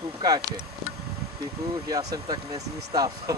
Půlkáče. Typu, že já jsem tak mezní stav,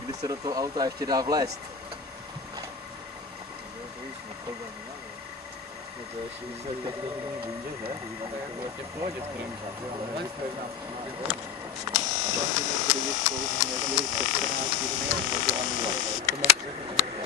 kdy se do toho auta ještě dá vlézt.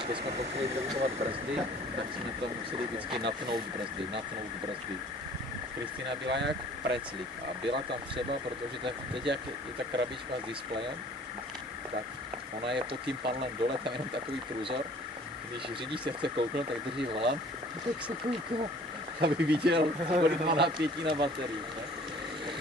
Když jsme pochopili tankovat brzdy, tak jsme to museli vždycky natnout brzdy. Kristina byla jak preclík a byla tam třeba, protože teď jak je ta krabička s displejem, tak ona je pod tím panelem dole, tam je jenom takový průzor. Když řidič se chce kouknout, tak drží volant, tak se kouká, aby viděl, kolik má napětí na baterii.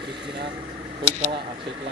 Kristina koukala a četla.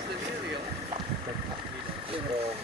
Jste viděli, jo?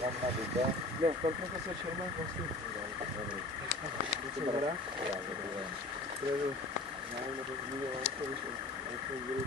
Mám na duba. No, tam se černou vlastně. Co bere? Kterého nájem nebo zmiňoval to, když byli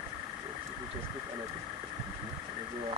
účastnit Anety. Byla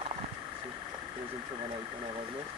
prezentovaná i ta návaznost,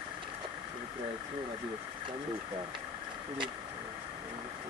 tedy projektu na biostaní. Tedy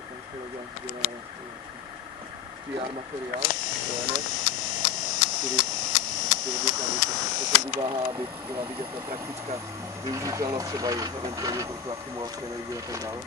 tam kolega sbíral PR materiál pro NF, který by tam potom uváhá, aby byla vidět ta praktická využitelnost třeba i eventuálně pro akumulaci energie a tak dále.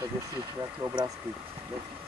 Tak jestli nějaké obrázky,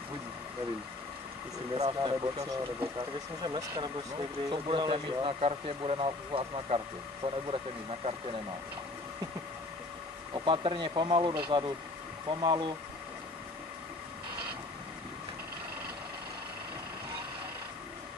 budí, nevím. Jestli dneska nebo co, nebo tak. Myslím, že dneska nebo někdy. Co budete mít na kartě, bude u vás na kartě. Co nebudete mít na kartě, nemá. Opatrně, pomalu dozadu, pomalu.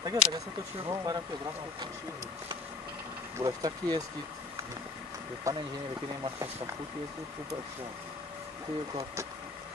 Tak jo, tak já jsem točil pár obrázků. Budeš taky jezdit. Pane inženýr, ty nemáš dneska chuť jezdit vůbec.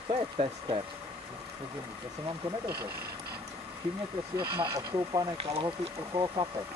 To je tester. Já jsem vám to nedořekl. Všimněte si, jak má ostoupané kalhoty okolo kapek.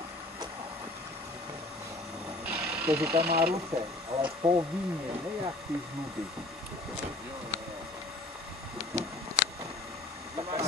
Takže tam má ruce, ale povinně, ne jak ty znudy.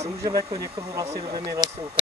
Můžeme jako někoho vlastně, kdo by mi vlastně ukázal.